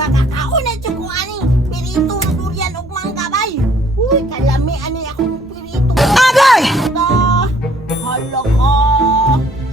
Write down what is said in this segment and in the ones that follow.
makakaon na siya kung aning pirito na durian o mangga bay. Uy, kalami ani akong pirito. Agay! Hala ka.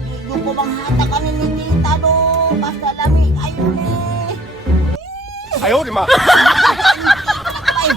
Hindi ko manghata ka ni tita do. Basta lami ayun eh. 哎呦我的妈！ Ay,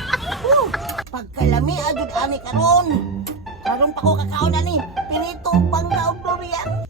pagkalami agad ani karon. Karon pa ko kakaon ani pirito mangga o durian.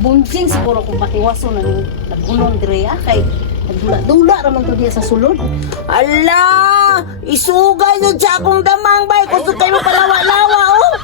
Bunjing siguro kung patiwaso na naghulon dire kay nagdula-dula raman to diya sa sulod. Ala, isugay nyo siya akong damang bay. Gusto kayo palawa-lawa, oh.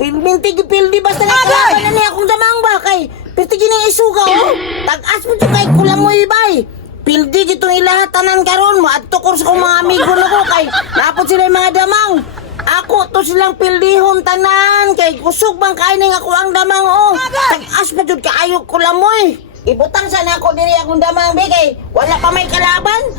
Pildi basta nakalaban na niya akong damang ba. Kay, pildi na isuga, oh. Tag-as mo siya kay kulamoy bay. Pildi gitong ilahatanan karon mo. At tukor sa kong mga amigo na ko. Kay, napot sila yung mga damang. Ako to silang pildihon tanan. Kay, kusog bang kainin ako ang damang, oh. Tag-as mo siya kaayok kulamoy. Ibutang sana ako diri akong damang bigay. Wala pa may kalaban.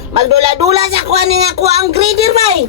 Magdula-dula sa kuha niya ako ang grader bay.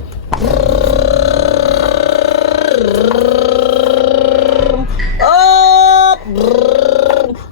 Oh!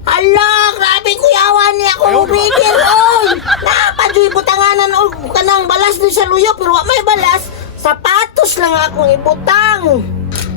Hala, grabe kuyawan niya ako grader. Oy! Napadyoy butanganan o kanang balas ni sa luyo pero wa may balas. Sapatos lang akong ibutang.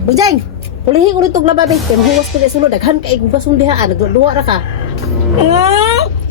Bunjing, pulihin ulit tong lababe kay mahuwas ko sa sulod daghan kay gugasong diha nagduwa ra ka.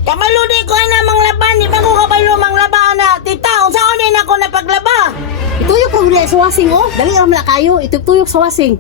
Kamalo di ko na manglaban, di ba ko kabalo manglaban na tita, unsaon din ako napaglaba? Ituyok ko ulit sa wasing oh. Dali ra mala kayo, ituyok sa wasing.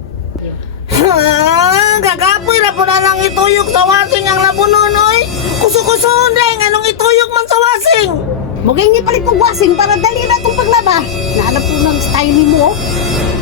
Gagapoy na po na lang ituyok sa wasing ang labunon, oy. Kusukusun din, anong ituyok man sa wasing? Muging ni palit kong wasing para dali na itong paglaba. Naanap po ng style mo.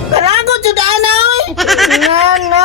Kalagot yun daan na, oy. Nana.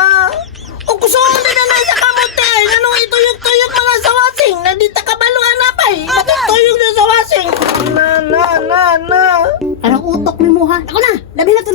O kusukusun din na sa kamote, anong ituyok-tuyok mga sa wasing? Nadita kabaluan na pa, matutuyok din sa wasing. Na. Anong utok ni mo ha? Ako na, labi na to.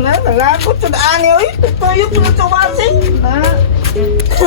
Nalakot sa daan niyo, eh. Tuyok na sa wasing.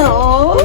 Oo.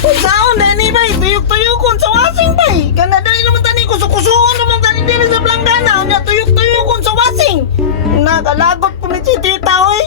Saan na ni ba? Tuyok-tuyokon sa wasing ba? Kanadali naman tani ko. Sukusuon naman tani din sa planggana. Tuyok-tuyokon sa wasing. Nakalagot po ni si tita, oy.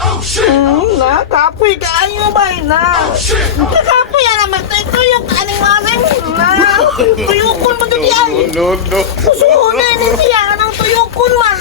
Nakapoy ka ayo ba? Nakapoy yan naman. Tuyok ka aning wasing. Tuyokon mo doon yan. No, no. Susuon na ni siya. Anong tuyokon man?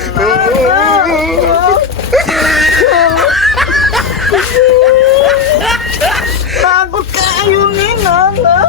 Lagot ka ayun ni Nana.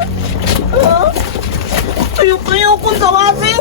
Tuyok-tuyokon sa wasing.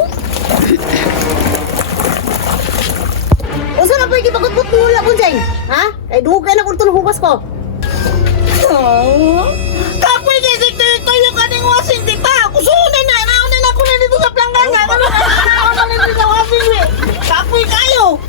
Unsa na po yung gipagot-but mo wala Bunjing? Ha? Kay dugay na ko itong hugas ko. Kapoy kasi tuyok ka ng wasing, di ba? Kusunan na. Naunan ako na dito sa planggana. Ano na dito sa wasing, eh. Kapoy kayo.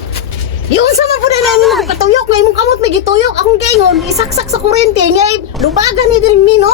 Yung unsa man po na lang mo katuyok, may imong kamot may gituyok. Akong gaingon, isaksak sa kurente ngay lubagan ni diring mino.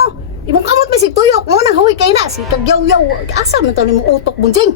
Imong kamot may sigtuyok, mo nang hawi kay na si kagyaw-yaw. Asa man to nimo utok Bunjing?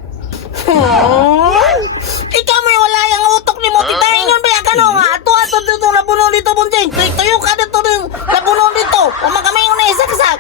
Ikaw may wala yung utok ni mo. Titahingon ba yan ka no nga? Ato dito labunon dito, Bunjing. Tuyok ka dito labunon dito. O magamingon na isaksak.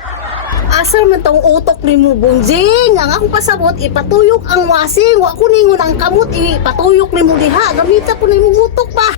Asa man tong utok nimo Bunjing? Ang akong pasabot ipatuyok ang wasing, wa ko ningon ang kamot ipatuyok nimo diha. Gamita po nimo utok pa.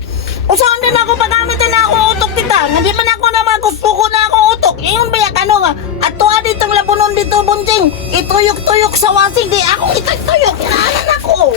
Usaon din ako pagamitin na ako utok kita. Hindi man ako naman gusto ko na ako utok. Ingon ba yan ka no nga? Ato ditong labunon dito, Bunjing. Ituyok-tuyok sa wasing. Di ako ituyok. Kinaanan ako.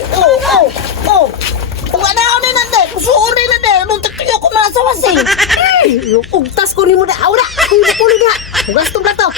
Kung anaon din natin. Kusuon din natin. Nung tuyok ko na sa wasing. Ugtas ko nimo na. Awra, kung pulo diha. Hugas tong plato.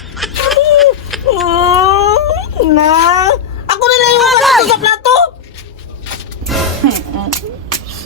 Na. Ako na lang yung plato sa plato.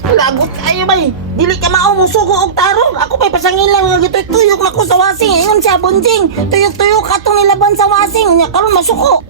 Lagot kayo ba eh. Dili ka maumusugo og tarong. Ako pa'y pasangin lang nga gitoy-tuyok na ko sa wasing. Ingon siya, Bunjing. Tuyok-tuyok atong nilaban sa wasing. Nya karon masuko.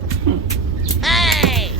Ay!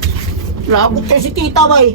Lagot kayo si tita ba eh.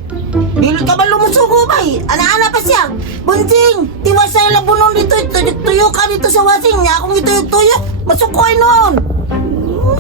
Dili ka ba lumusugo ba eh. Ana-ana pa siya. Bunjing, tiwas sa labunon dito. Tuyok ka dito sa wasing. Nya akong gitoy-tuyok. Masuko ay noon.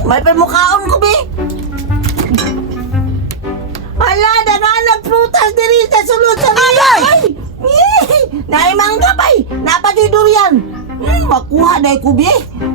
May pamukhaon ko be. Hala, danganag prutas diri sa sulod sa biyan. Naimangga bay, napadoy durian. Makuha day ko be.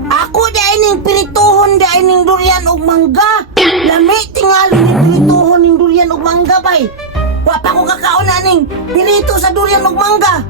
Ako day ning pirituhon day ning durian ug mangga. Lami tingali ning pirituhon ning durian ug mangga bay. Wa pa ko kakaon ning pirito sa durian ug mangga.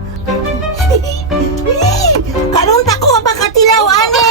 Karon ta ko pa katilaw ani.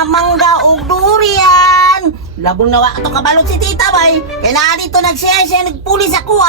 nga mangga ug durian. Labong nawa ato kabalot si tita bay. Kaya na dito nagsiya nagpulis ako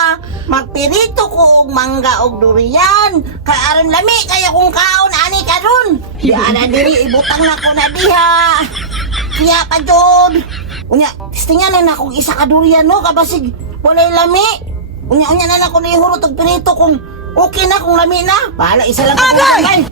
Magpirito ko og mangga og durian. Kay aron lami kaya kung kaon ani karon. Di ana diri ibutang na ko na diha. Kaya pa jud. Unya, tistingan na akong isa ka durian no kabasig walay lami. Unya na ako ni hurot og pirito kung okay na kung lami na. Bahala isa lang ka durian.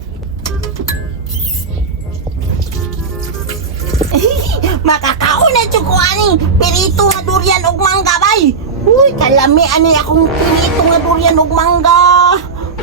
Makakaon na dyan ko aning pirito nga durian og mangga bay. Uy, kalami ani akong pirito nga durian og mangga.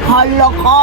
Hala ka.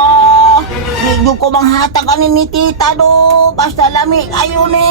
Medyo ko manghatag ani ni tita do. Basta lami kayo ni.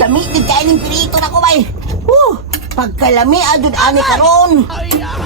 Lami din kayo ng pirito na ko bay. Pagkalami adun ani karon.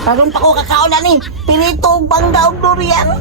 Karon pa ko kakaon ani pirito og mangga og durian.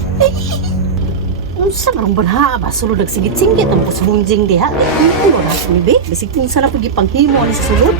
Unsa man banha ba sulod nagsigit-singgit ang pusbunjing diha. Ano ra ni be? Bisig kung sana pag ipanghimo ani sa sulod.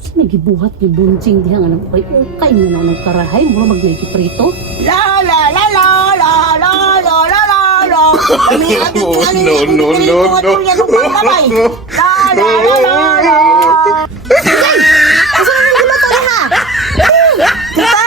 Sa may gibuhat ni bunjing diha nga nang ukay nga nang karahay mo magnagiprito. La la la la la la la la la la. No. La la la la la. Asa man guluto diha? Tita,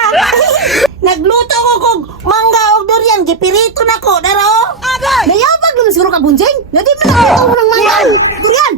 nagluto ko kog mangga og durian, gipirito na ko, daro. Nayabag naman siguro ka bunjing. Nga di man nakakatawa ng mangga. Durian.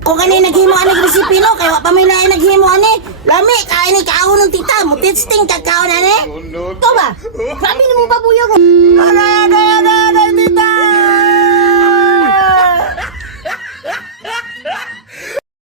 Kung kani naghimo ani resipe no, kay wa pa may lain naghimo ani. Lami kain ni kaon ng tita, mo testing kakaon ani. Ito ba? Sabi ni mo babuyog. Ala.